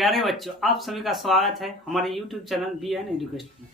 प्यारे बच्चों, आप सभी का स्वागत है हमारे YouTube channel B N education में।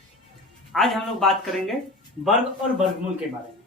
आज हम लोग बात करेंगे वर्ग और वर्गमूल के बारे में।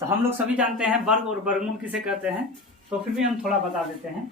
तो हम लोग सभी जानते हैं वर्ग और वर्गमूल किसे कहते हैं, तो फिर भी हम थोड़ा बता देते हैं।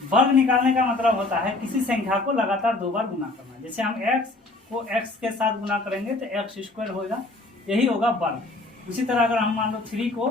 वर्ग निकालने का मतलब होता है किसी संख्या को लगातार दो बार गुना करना। जैसे हम x को x के साथ गुना करेंगे तो x स्क्वायर होगा, यही होगा वर्ग। उसी तरह अगर हम मान लो 3 को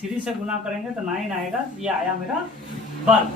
3 से गुना करेंगे तो 9 आएगा, ये आया मेरा वर्ग।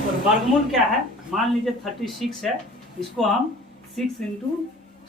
और वर्गमूल क्या है, मान लीजिए 36 है, इसको हम 6 इंटू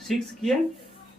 6 किए,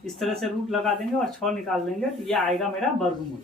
इस तरह से रूट लगा देंगे और 6 निकाल देंगे तो ये आएगा मेरा वर्गमूल।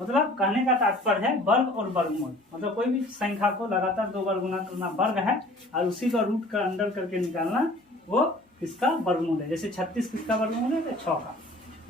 मतलब कहने का तात्पर्य है वर्ग और वर्गमूल मतलब कोई भी संख्या को लगातार दो बार गुना करना वर्ग है और उसी का रूट का अंडर करके निकालना वो किसका वर्गमूल है। जैसे 36 किसका वर्गमूल है तो 6 का।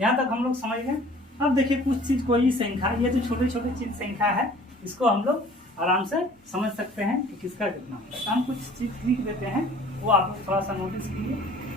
यहाँ तक हम लोग समझ गए। अब देखिए कुछ चीज कोई संख्या, ये जो छोटे छोटे चीज संख्या है इसको हम लोग आराम से समझ सकते हैं कि किसका कितना होता है। हम कुछ चीज लिख देते हैं, वो आप लोग थोड़ा सा नोटिस कीजिए।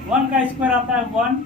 1 का स्क्वायर आता है 1,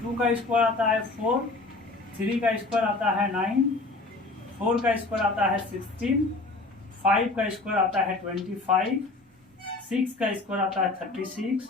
2 का स्क्वायर आता है 4, 3 का स्क्वायर आता है 9, 4 का स्क्वायर आता है 16, 5 का स्क्वायर आता है 25, 6 का स्क्वायर आता है 36,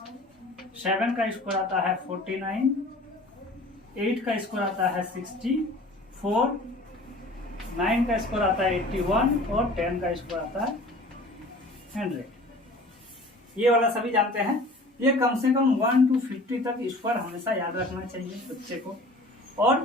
7 का स्क्वायर आता है 49, 8 का स्क्वायर आता है 64, 9 का स्क्वायर आता है 81 और 10 का स्क्वायर आता है 100। ये वाला सभी जानते हैं। ये कम से कम 1 to 50 तक स्क्वायर हमेशा याद रखना चाहिए बच्चे को, और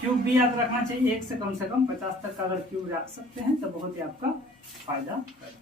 क्यूब भी याद रखना चाहिए। 1 से कम 50 तक का अगर क्यूब रख सकते हैं तो बहुत ही आपका फायदा करेगा,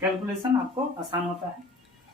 कैलकुलेशन आपको आसान होता है।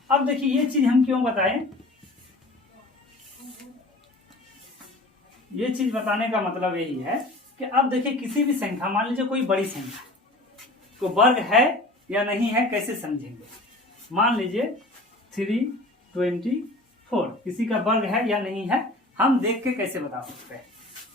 अब देखिए ये चीज हम क्यों बताएं, ये चीज बताने का मतलब यही है कि अब देखिए किसी भी संख्या, मान लीजिए कोई बड़ी संख्या को वर्ग है या नहीं है कैसे समझेंगे। मान लीजिए 324 किसी का वर्ग है या नहीं है, हम देख के कैसे बता सकते हैं।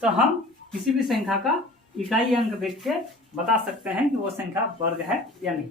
तो हम किसी भी संख्या का इकाई अंक देख के बता सकते हैं कि वो संख्या वर्ग है या नहीं।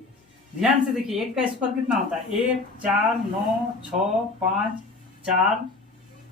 ध्यान से देखिए 1 का स्क्वायर कितना होता है, 1 4 9 6 5 4,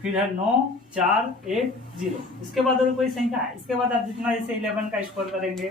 फिर है 9 4 1 0। इसके बाद और कोई संख्या है, इसके बाद आप जितना जैसे 11 का स्क्वायर करेंगे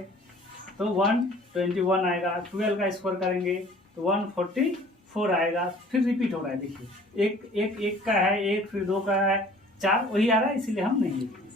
तो 121 आएगा, 12 का स्क्वायर करेंगे तो 144 आएगा। फिर रिपीट हो रहा है, देखिए एक का है, 1 फिर 2 का है, 4 वही आ रहा है, इसीलिए हम नहीं लिखेंगे।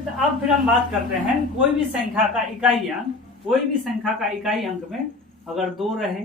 तो अब फिर हम बात करते हैं कोई भी संख्या का इकाई अंक, कोई भी संख्या का इकाई अंक में अगर 2 रहे,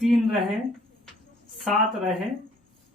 3 रहे, 7 रहे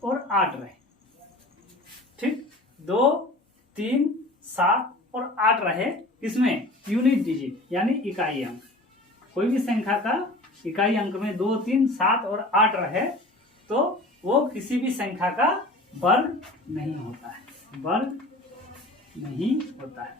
और 8 रहे, ठीक, 2 3 7 और 8 रहे, इसमें यूनिट डिजिट यानी इकाई अंक। कोई भी संख्या का इकाई अंक में 2 3 7 और 8 रहे तो वो किसी भी संख्या का वर्ग नहीं होता है, वर्ग नहीं होता है।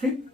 ठीक,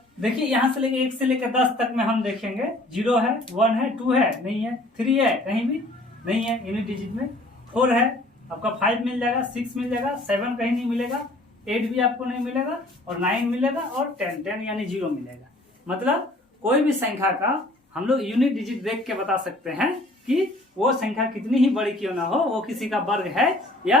देखिए यहां से लेके 1 से लेकर 10 तक में हम देखेंगे 0 है, 1 है, 2 है नहीं है, 3 है कहीं भी नहीं है यूनिट डिजिट में, 4 है आपका 5 मिल जाएगा, 6 मिल जाएगा, 7 कहीं नहीं मिलेगा, 8 भी आपको नहीं मिलेगा और 9 मिलेगा और 10 यानी 0 मिलेगा। मतलब कोई भी संख्या का हम लोग यूनिट डिजिट देख के बता सकते हैं कि वो संख्या कितनी ही बड़ी क्यों ना हो वो किसी का वर्ग है या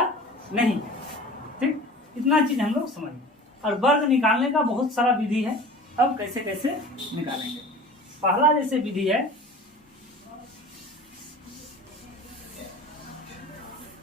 नहीं है। ठीक, इतना चीज हम लोग समझ। और वर्ग निकालने का बहुत सारा विधि है। अब कैसे कैसे निकालेंगे, पहला जैसे विधि है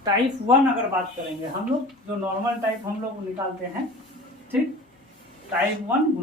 टाइप 1। अगर बात करेंगे हम लोग जो नॉर्मल टाइप हम लोग निकालते हैं, ठीक, टाइप 1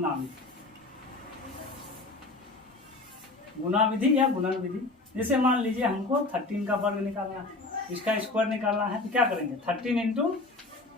गुणा विधि या गुणन विधि। जैसे मान लीजिए हमको 13 का वर्ग निकालना है, इसका स्क्वायर निकालना है, तो क्या करेंगे 13 इंटू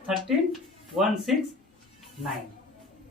13 169,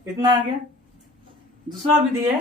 इतना आ गया। दूसरा विधि है,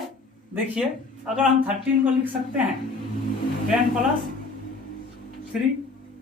देखिए अगर हम 13 को लिख सकते हैं 10 प्लस 3,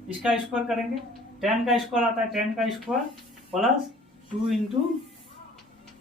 इसका स्क्वायर करेंगे, 10 का स्क्वायर आता है 10 का square plus 2 into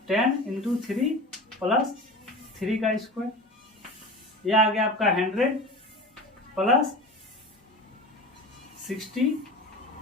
10 into 3 plus 3 का स्क्वायर, यह आ गया आपका 100 प्लस 60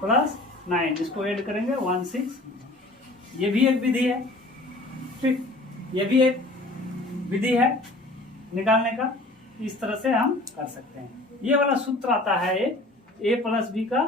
प्लस 9, इसको ऐड करेंगे 16। ये भी एक विधि है, ठीक, ये भी एक विधि है निकालने का। इस तरह से हम कर सकते हैं। ये वाला सूत्र आता है ए प्लस बी का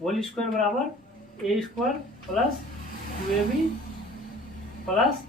होल स्क्वायर बराबर A square plus 2ab plus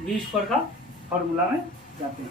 B square का फॉर्मूला में जाते हैं।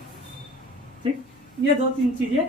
ठीक, ये 2-3 चीजें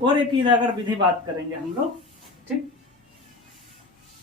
और एक अगर विधि बात करेंगे हम लोग, ठीक,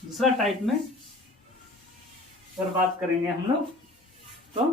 दूसरा टाइप में अगर बात करेंगे हम लोग तो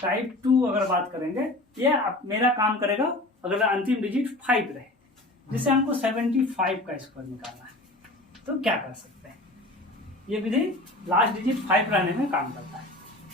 टाइप 2 अगर बात करेंगे, ये मेरा काम करेगा अगर अंतिम डिजिट 5 रहे, जिसे हमको 75 का स्क्वायर निकालना है। तो क्या कर सकते हैं, ये विधि लास्ट डिजिट 5 रहने में काम करता है।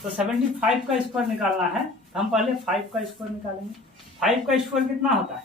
तो 75 का स्क्वायर निकालना है तो हम पहले 5 का स्क्वायर निकालेंगे। 5 का स्क्वायर कितना होता है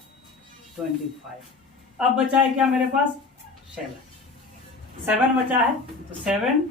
25। अब बचा है क्या मेरे पास 7 बचा है, तो 7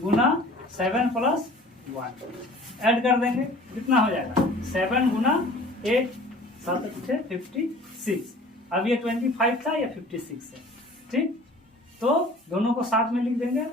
गुना 7 प्लस 1 ऐड कर देंगे, कितना हो जाएगा 7 गुना 8 7 56। अब ये 25 था, या 56 है, ठीक। तो दोनों को साथ में लिख देंगे,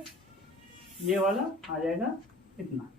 ये वाला आ जाएगा इतना।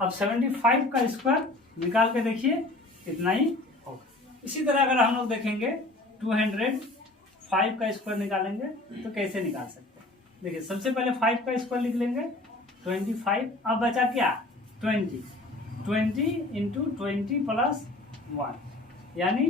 अब 75 का स्क्वायर निकाल के देखिए, इतना ही होगा। इसी तरह अगर हम लोग देखेंगे 205 का स्क्वायर निकालेंगे तो कैसे निकाल सकते हैं। देखिए सबसे पहले 5 का स्क्वायर लिख लेंगे 25। अब बचा क्या 20 इंटू 20 प्लस 1 यानी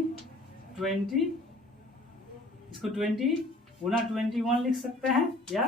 20, इसको 20 गुना 21 लिख सकते हैं, या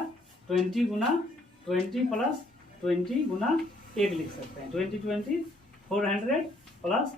20 गुना 20 प्लस 20 गुना 1 लिख सकते हैं। 20 400 प्लस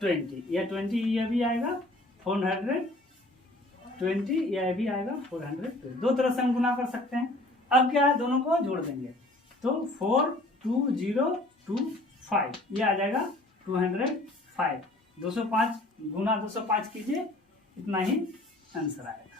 20, या 20 ये भी आएगा 420, या भी आएगा 420। दो तरह से हम गुना कर सकते हैं। अब क्या है, दोनों को जोड़ देंगे तो 42025, ये आ जाएगा 205। 205 गुना 205 कीजिए, इतना ही आंसर आएगा,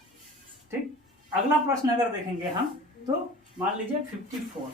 ठीक। अगला प्रश्न अगर देखेंगे हम तो मान लीजिए 54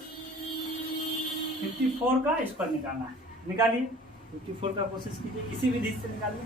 का स्क्वायर निकालना है। निकालिए 54 का कोशिश कीजिए, इसी विधि से निकालिए।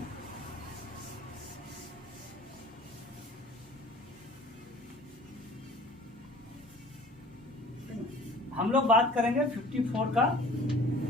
हम लोग बात करेंगे 54 का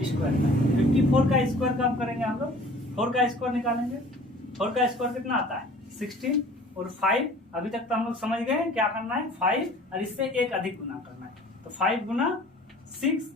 स्क्वायर का। 54 का स्क्वायर कब करेंगे हम लोग, 4 का स्क्वायर निकालेंगे। 4 का स्क्वायर कितना आता है 16, और 5 अभी तक तो हम लोग समझ गए क्या करना है, 5 और इससे एक अधिक गुना करना है। तो 5 गुना 6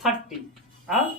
30, अब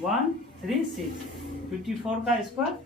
136, 54 का स्क्वायर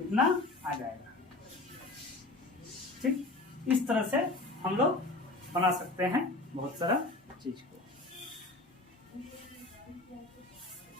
इतना आ जाएगा, ठीक। इस तरह से हम लोग बना सकते हैं बहुत सारा चीज को।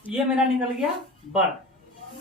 ये मेरा निकल गया वर्ग।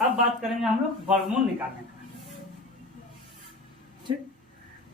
अब बात करेंगे हम लोग वर्गमूल निकालने का, ठीक।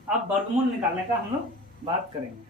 अब वर्गमूल निकालने का हम लोग बात करेंगे।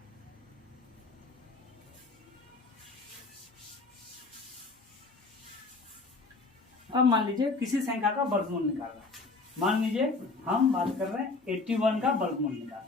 अब मान लीजिए किसी संख्या का वर्गमूल निकालना है। मान लीजिए हम बात कर रहे हैं 81 का वर्गमूल निकालना।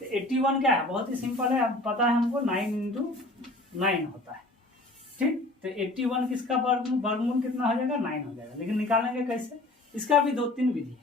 तो 81 क्या है, बहुत ही सिंपल है, अब पता है हमको 9 इंटू 9 होता है, ठीक। तो 81 किसका वर्गमूल कितना हो जाएगा 9 हो जाएगा। लेकिन निकालेंगे कैसे, इसका भी 2-3 विधि है,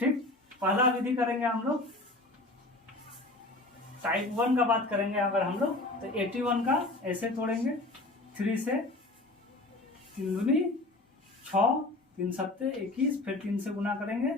ठीक। पहला विधि करेंगे हम लोग टाइप 1 का बात करेंगे अगर हम लोग, तो 81 का ऐसे तोड़ेंगे, 3 से 3 दूनी 6, 3 सत्ते 21, फिर 3 से गुना करेंगे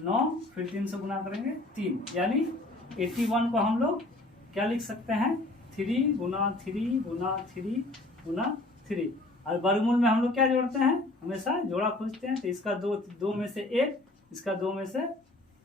9, फिर 3 से गुना करेंगे 3, यानी 81 को हम लोग क्या लिख सकते हैं 3 गुना 3 गुना 3 गुना 3। और वर्गमूल में हम लोग क्या जोड़ते हैं, हमेशा जोड़ा खोजते हैं। तो इसका दो में से 1, इसका 2 में से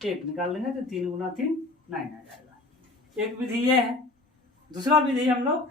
1 निकाल लेंगे तो 3 गुना 3 9 आ जाएगा। एक विधि ये है। दूसरा विधि हम लोग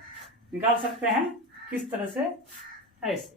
निकाल सकते हैं किस तरह से, ऐसे,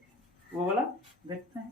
वो वाला देखते हैं।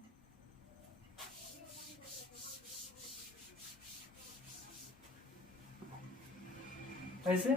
ऐसे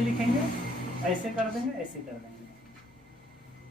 लिखेंगे, ऐसे कर देंगे, ऐसे कर देंगे,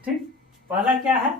ठीक। पहला क्या है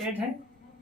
8 है,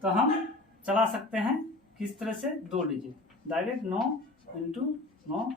तो हम चला सकते हैं किस तरह से 2 डिजिट डायरेक्ट 9 इंटू 9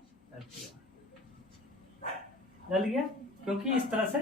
डल गया, क्योंकि इस तरह से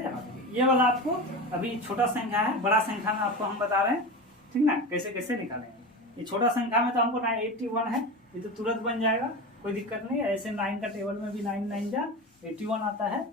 ये वाला आपको अभी छोटा संख्या है, बड़ा संख्या में आपको हम बता रहे हैं, ठीक ना, कैसे कैसे निकालेंगे। ये छोटा संख्या में तो हमको 81 है, ये तो तुरंत बन जाएगा, कोई दिक्कत नहीं। ऐसे 9 का टेबल में भी 9 9 जा 81 आता है।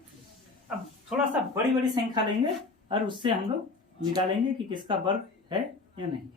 अब थोड़ा सा बड़ी बड़ी संख्या लेंगे और उससे हम लोग निकालेंगे कि किसका वर्ग है या नहीं।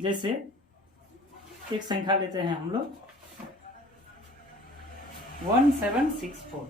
जैसे एक संख्या लेते हैं हम लोग 1764।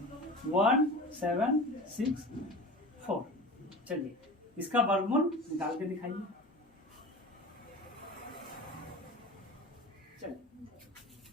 चलिए इसका वर्गमूल निकाल के दिखाइए।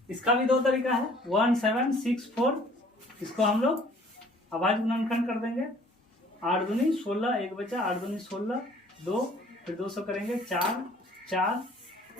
इसका भी दो तरीका है, 1764, इसको हम लोग अभाज्य गुणनखंड कर देंगे, 8 दूनी 16, 1 बचा, 8 दूनी 16, 2, फिर 200 करेंगे, 4, 4,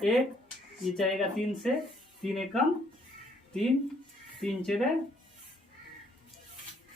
1, ये चलेगा 3 से, 3 एकम 3, 3 चेरे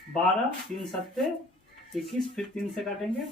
12, 3 सत्ते 21, फिर 3 से काटेंगे,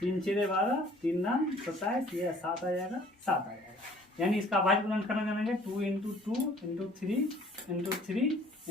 3 चेरे 12, 3 नाम 27, ये 7 आ जाएगा, 7 आ जाएगा। यानी इसका अभाज्य गुणनखंड करेंगे 2 × 2 × 3 × 3 ×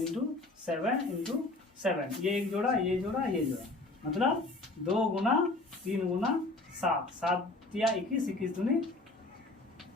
7 × 7, ये एक जोड़ा, ये जोड़ा, ये जोड़ा, मतलब 2 गुना 3 गुना 7, 7 या 21, 21 दूनी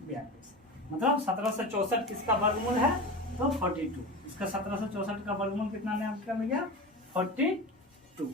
42, मतलब 1764 किसका वर्गमूल है, तो 42। इसका 1764 का वर्गमूल कितना मिल गया, 42।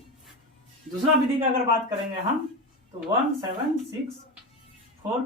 दूसरा विधि का अगर बात करेंगे हम तो 1764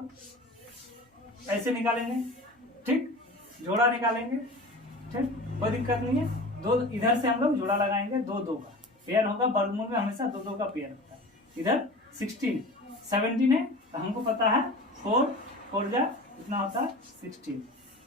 ऐसे निकालेंगे, ठीक, जोड़ा निकालेंगे, ठीक, कोई दिक्कत नहीं है। दो इधर से हम लोग जोड़ा लगाएंगे, 2 2 का पेयर होगा, वर्गमूल में हमेशा 2 2 का पेयर होता है। इधर 16 17 है तो हमको पता है 4 4 जा कितना होता है 16,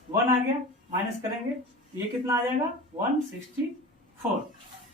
1 आ गया, माइनस करेंगे, ये कितना आ जाएगा 164,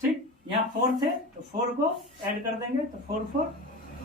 ठीक, यहाँ 4 थे तो 4 को ऐड कर देंगे तो 4 4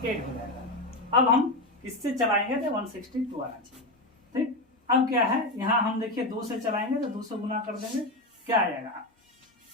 8 हो जाएगा। अब हम इससे चलाएंगे तो 162 आना चाहिए, ठीक। अब क्या है, यहाँ हम देखिए 2 से चलाएंगे तो 200 गुना कर देंगे, क्या आ जाएगा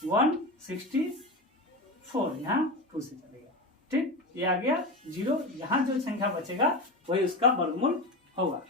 164, यहाँ 2 से चलेगा, ठीक, ये आ गया 0, यहाँ जो संख्या बचेगा वही उसका वर्गमूल होगा,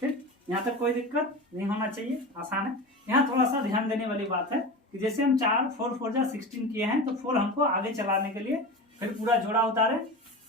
ठीक। यहाँ तक कोई दिक्कत नहीं होना चाहिए, आसान है। यहाँ थोड़ा सा ध्यान देने वाली बात है कि जैसे हम 4 4 4 जा 16 किए हैं तो 4 हमको आगे चलाने के लिए फिर पूरा जोड़ा उतारे,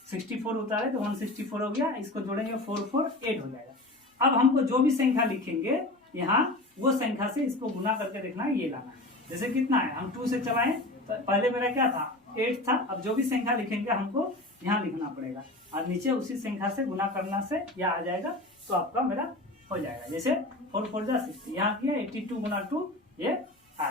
64 उतारे तो 164 हो गया, इसको जोड़ेंगे 4 4 8 हो जाएगा। अब हमको जो भी संख्या लिखेंगे यहाँ वो संख्या से इसको गुना करके देखना है, ये लाना है। जैसे कितना है, हम 2 से चलाएं तो पहले मेरा क्या था 8 था, अब जो भी संख्या लिखेंगे हमको यहाँ लिखना पड़ेगा और नीचे उसी संख्या से गुना करना से यह आ जाएगा, तो आपका मेरा हो जाएगा। जैसे 4 4 जा 60, यहाँ किया 82 गुना 2, ये आ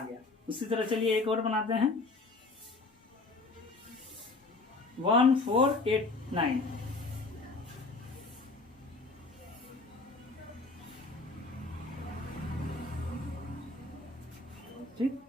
गया। उसी तरह चलिए एक और बनाते हैं, 1489, ठीक।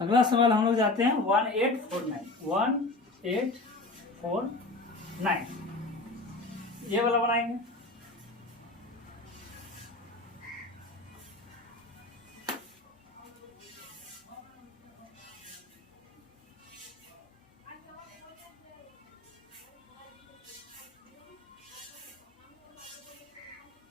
अगला सवाल हम लोग जाते हैं 1849, ये वाला बनाएंगे।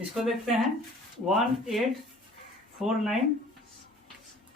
इसको देखते हैं 1849,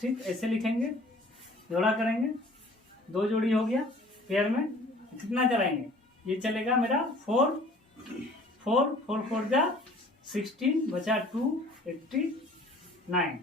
ठीक, ऐसे लिखेंगे, जोड़ा करेंगे, 2 जोड़ी हो गया, पेयर में कितना चलाएंगे, ये चलेगा मेरा 4 4 4 4 जा 16, बचा 2 89,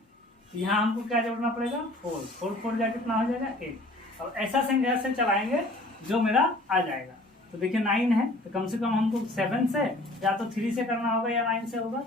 यहाँ हमको क्या जोड़ना पड़ेगा 4 4 4 जा कितना हो जाएगा 8। अब ऐसा संख्या से चलाएंगे जो मेरा आ जाएगा। तो देखिए 9 है तो कम से कम हमको 7 से या तो 3 से करना होगा या 9 से होगा,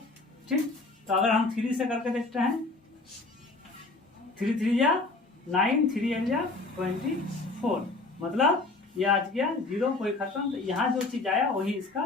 ठीक। तो अगर हम 3 से करके देखते हैं, 3 3 जा 9, 3 8 जा 24, मतलब ये आज गया 0, कोई खत्म, तो यहाँ जो चीज आया वही इसका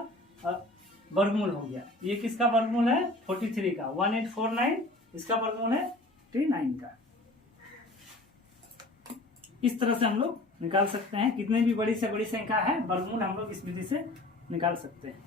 वर्गमूल हो गया। ये किसका वर्गमूल है 43 का, 1849, इसका वर्गमूल है 39 का। इस तरह से हम लोग निकाल सकते हैं, कितने भी बड़ी से बड़ी संख्या है वर्गमूल हम लोग इस विधि से निकाल सकते हैं।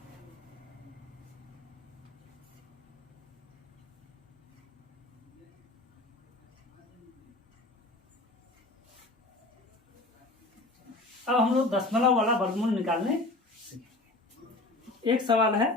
अब हम लोग दशमलव वाला वर्गमूल निकालने सीखेंगे। एक सवाल है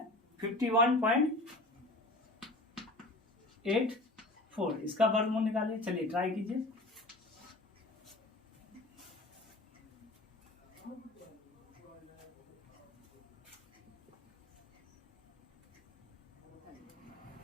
51.84, इसका वर्गमूल निकालिए, चलिए ट्राई कीजिए।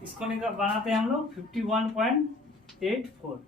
इसको बनाते हैं हम लोग 51.84,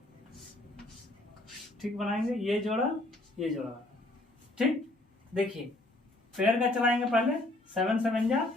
ठीक, बनाएंगे, ये जोड़ा ये जोड़ा, ठीक। देखिए पेयर का चलाएंगे पहले, 7 7 जा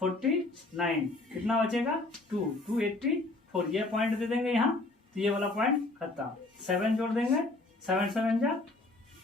49, कितना बचेगा 2 2 84, ये पॉइंट दे देंगे यहाँ, तो ये वाला पॉइंट खत्म, 7 जोड़ देंगे 7 7 जा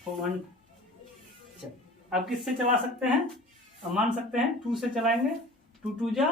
1। चल अब किससे चला सकते हैं, अब मान सकते हैं 2 से चलाएंगे, 2 2 जा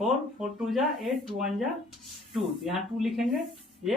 4, 4 2 जा 8, 2 1 जा 2, यहाँ 2 लिखेंगे, ये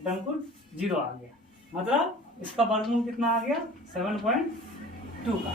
डंकुल 0 आ गया। मतलब इसका वर्गमूल कितना आ गया 7.2 का।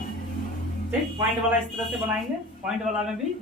ठीक, पॉइंट वाला इस तरह से बनाएंगे, पॉइंट वाला में भी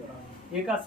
एक आध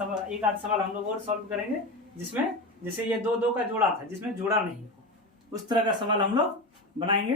सवाल हम लोग और सॉल्व करेंगे जिसमें जैसे ये 2 2 का जोड़ा था जिसमें जोड़ा नहीं हो, उस तरह का सवाल हम लोग बनाएंगे।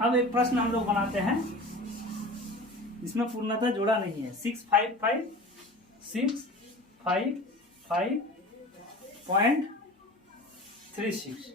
अब एक प्रश्न हम लोग बनाते हैं जिसमें पूर्णतः जोड़ा नहीं है। 6 5 5 6 5 5.36।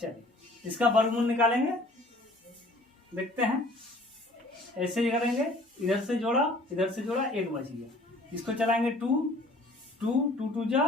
चलिए इसका वर्गमूल निकालेंगे, देखते हैं। ऐसे ही करेंगे, इधर से जोड़ा इधर से जोड़ा, 1 बच गया। इसको चलाएंगे 2 2 2 2 जा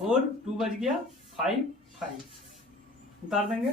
4, 2 बच गया 5 5, उतार देंगे,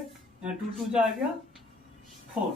2 2 जा आ गया 4।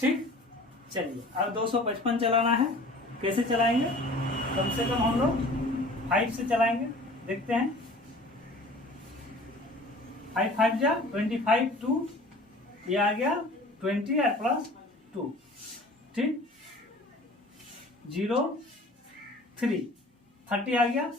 ठीक, चलिए अब 255 चलाना है। कैसे चलाएंगे, कम से कम हम लोग 5 से चलाएंगे, देखते हैं। 5 5 जा 25, 2 ये आ गया 20 और प्लस 2। ठीक, 0 3 30 आ गया।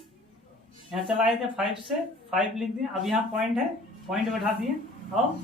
यहाँ चलाए थे 5 से, 5 लिख दिए। अब यहाँ पॉइंट है, पॉइंट बैठा दिए और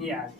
ये आ गया,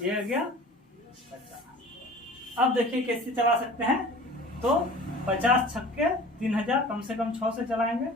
ये आ गया 50। अब देखिए कैसे चला सकते हैं, तो 50 छक्के 3000, कम से कम 6 से चलाएंगे।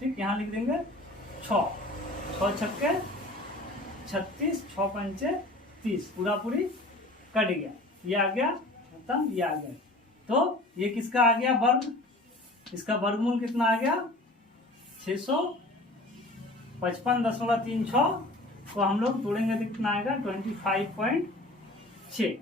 ठीक, यहाँ लिख देंगे 6 छक्के 36, 6 पंचे 30, पूरा पूरी कट गया, ये आ गया खत्म, ये आ गया। तो ये किसका आ गया वर्ग, इसका वर्गमूल कितना आ गया 655.36 को हम लोग तोड़ेंगे तो कितना आएगा 25.6।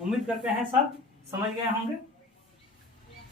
उम्मीद करते हैं सब समझ गए होंगे।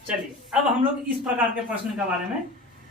चलिए अब हम लोग इस प्रकार के प्रश्न के बारे में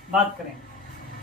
बात करेंगे।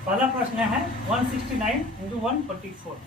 पहला प्रश्न है 169 × 144।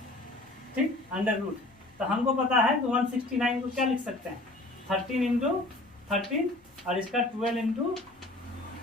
ठीक, अंडर रूट। तो हमको पता है कि 169 को क्या लिख सकते हैं 13 × 13 और इसका 12 ×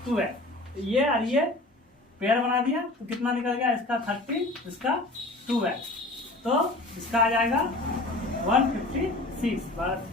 12। ये और ये पेयर बना दिया तो कितना निकल गया, इसका 13 इसका 12, तो इसका आ जाएगा 156। बस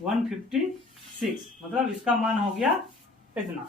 156, मतलब इसका मान हो गया इतना।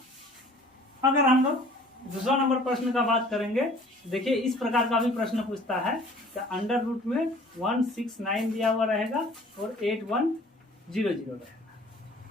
अगर हम लोग दूसरा नंबर प्रश्न का बात करेंगे, देखिए इस प्रकार का भी प्रश्न पूछता है कि अंडर रूट में 169 दिया हुआ रहेगा और 8100 रहेगा।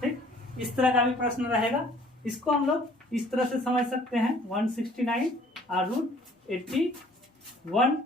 ठीक, इस तरह का भी प्रश्न रहेगा। इसको हम लोग इस तरह से समझ सकते हैं 169 और √81,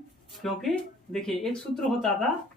क्योंकि देखिए एक सूत्र होता था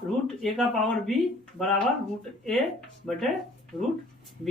√a का पावर b बराबर √a बटे √b।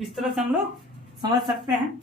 इस तरह से हम लोग समझ सकते हैं।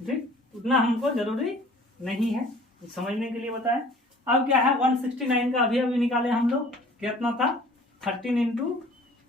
ठीक, उतना हमको जरूरी नहीं है, समझने के लिए बताएं। अब क्या है 169 का अभी निकाले हम लोग, कितना था 13 ×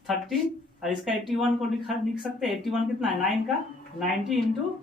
13 और इसका 81 को लिख सकते हैं। 81 कितना है 9 का, 90 ×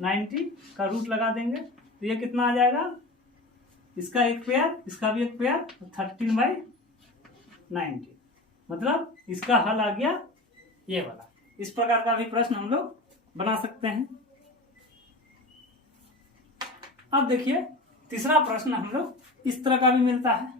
90 का रूट लगा देंगे तो ये कितना आ जाएगा, इसका एक पेयर इसका भी एक पेयर, 13/90, मतलब इसका हल आ गया ये वाला। इस प्रकार का भी प्रश्न हम लोग बना सकते हैं। अब देखिए तीसरा प्रश्न हम लोग इस तरह का भी मिलता है।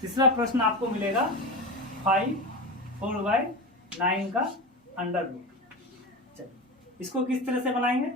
तीसरा प्रश्न आपको मिलेगा 5 4/9 का अंडर रूट। चलिए इसको किस तरह से बनाएंगे,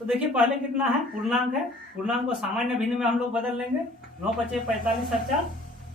तो देखिए पहले कितना है पूर्णांक है, पूर्णांक को सामान्य भिन्न में हम लोग बदल लेंगे। 9 × 5 = 45 और 4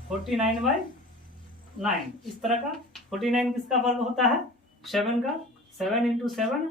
49/9। इस तरह का 49 किसका वर्ग होता है 7 का, 7 × 7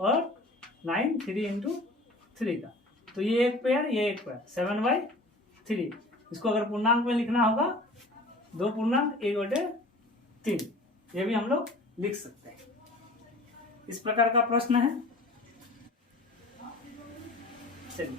और 9 3 × 3 का। तो ये एक पेयर ये एक पेयर 7/3। इसको अगर पूर्णांक में लिखना होगा 2 पूर्णांक 1/3, ये भी हम लोग लिख सकते हैं। इस प्रकार का प्रश्न है। चलिए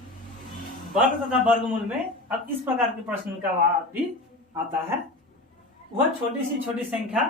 वर्ग तथा वर्गमूल में अब इस प्रकार के प्रश्न का भी आता है। वह छोटी सी छोटी संख्या,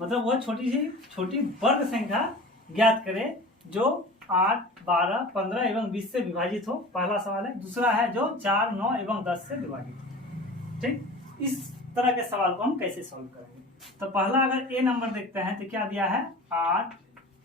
मतलब वह छोटी सी छोटी वर्ग संख्या ज्ञात करें जो 8, 12, 15 एवं 20 से विभाजित हो, पहला सवाल है। दूसरा है जो 4, 9 एवं 10 से विभाजित हो। ठीक, इस तरह के सवाल को हम कैसे सॉल्व करेंगे? तो पहला अगर ए नंबर देखते हैं तो क्या दिया है 8,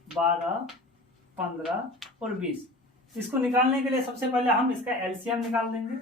12, 15 और 20। इसको निकालने के लिए सबसे पहले हम इसका एलसीएम निकाल देंगे।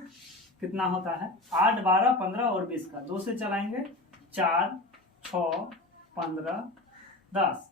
कितना होता है 8, 12, 15 और 20 का 2 से चलाएंगे 4, 6, 15, 10,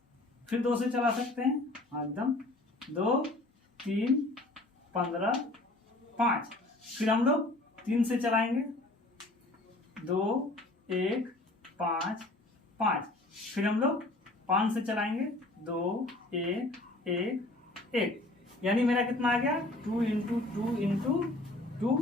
फिर 2 से चला सकते हैं, हाँ एकदम 2, 3, 15, 5, फिर हम लोग 3 से चलाएंगे 2, 1, 5, 5, फिर हम लोग 5 से चलाएंगे 2, 1, 1, 1, यानी मेरा कितना आ गया 2 इंटू 2 इंटू 2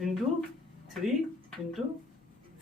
इंटू 3 इंटू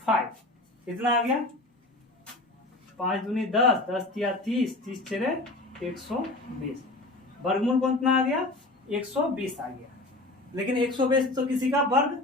5, इतना आ गया। 5 दूनी 10, 10 तिया 30, 30 चले 120। वर्गमूल कौन कितना आ गया 120 आ गया। लेकिन 120 तो किसी का वर्ग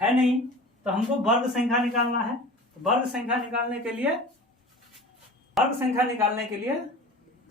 है नहीं, तो हमको वर्ग संख्या निकालना है। तो वर्ग संख्या निकालने के लिए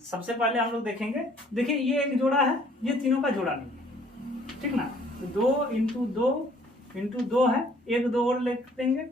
सबसे पहले हम लोग देखेंगे, देखिए ये एक जोड़ा है, ये तीनों का जोड़ा नहीं है, ठीक ना। तो 2 इंटू 2 इंटू 2 है, 1 2 और लिख देंगे,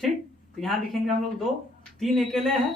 ठीक। तो यहाँ लिखेंगे हम लोग 2, 3 अकेले हैं,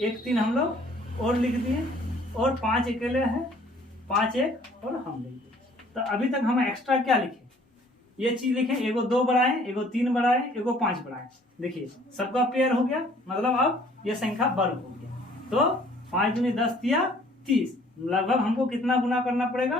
1 3 हम लोग और लिख दिए, और 5 अकेले हैं, 5 1 और हम लिख दिए। तो अभी तक हम एक्स्ट्रा क्या लिखे, ये चीज लिखे, एगो 2 बढ़ाए, एगो 3 बढ़ाए, एगो 5 बढ़ाए। देखिए सबका पेयर हो गया, मतलब अब ये संख्या वर्ग हो गया। तो 5 दूनी 10 तिया 30, लगभग हमको कितना गुना करना पड़ेगा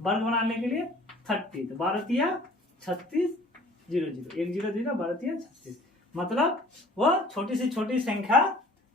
वर्ग बनाने के लिए 30। तो 12 तिया 36, 0 0 1 0 0, 12 तिया 36, मतलब वह छोटी से छोटी संख्या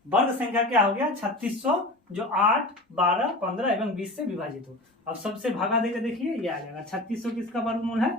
वर्ग संख्या क्या हो गया 3600, जो 8, 12, 15 एवं 20 से विभाजित हो। अब सबसे भागा देकर देखिए ये आ जाएगा 3600 किसका वर्गमूल है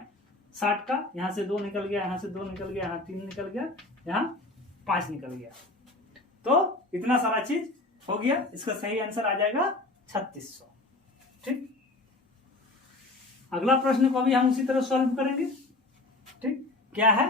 60 का। यहाँ से 2 निकल गया, यहाँ से 2 निकल गया, यहाँ 3 निकल गया, यहाँ 5 निकल गया। तो इतना सारा चीज हो गया, इसका सही आंसर आ जाएगा 3600। ठीक, अगला प्रश्न को भी हम उसी तरह सॉल्व करेंगे। ठीक, क्या है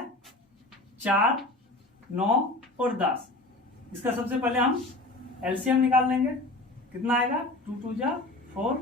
4, 9 और 10। इसका सबसे पहले हम एलसीएम निकाल लेंगे। कितना आएगा 2 2 जा 4,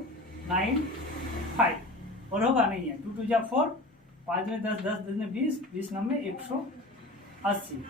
9, 5, और होगा नहीं है 2 2 जा 4, 5 में 10, 10 10 में 20, 20 9 में 180।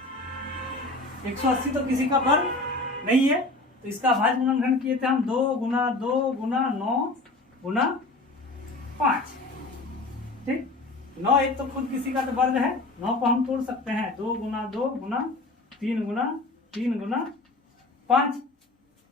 180 तो किसी का वर्ग नहीं है, तो इसका भाज्य गुणनखंड किए थे हम 2 गुना 2 गुना 9 गुना 5। ठीक, 9 एक तो खुद किसी का तो वर्ग है, 9 को हम तोड़ सकते हैं 2 गुना 2 गुना 3 गुना 3 गुना 5,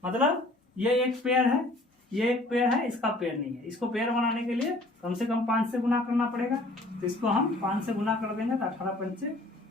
मतलब ये एक पेयर है, ये एक पेयर है, इसका पेयर नहीं है। इसको पेयर बनाने के लिए कम से कम 5 से गुना करना पड़ेगा, तो इसको हम 5 से गुना कर देंगे तो 18 5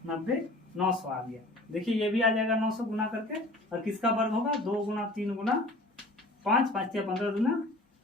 90, 900 आ गया। देखिए ये भी आ जाएगा 900 गुना करके, और किसका वर्ग होगा 2 गुना 3 गुना 5, 5 या 15 गुना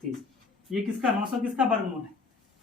30। ये किसका 900 किसका वर्गमूल है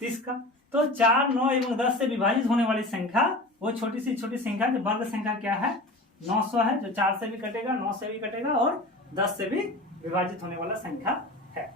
30 का। तो 4, 9 एवं 10 से विभाजित होने वाली संख्या, वो छोटी सी छोटी संख्या जो वर्ग संख्या क्या है 900 है, जो 4 से भी कटेगा, 9 से भी कटेगा और 10 से भी विभाजित होने वाला संख्या है।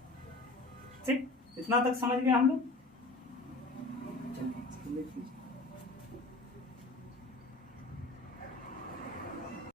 ठीक, इतना तक समझ गए हम लोग।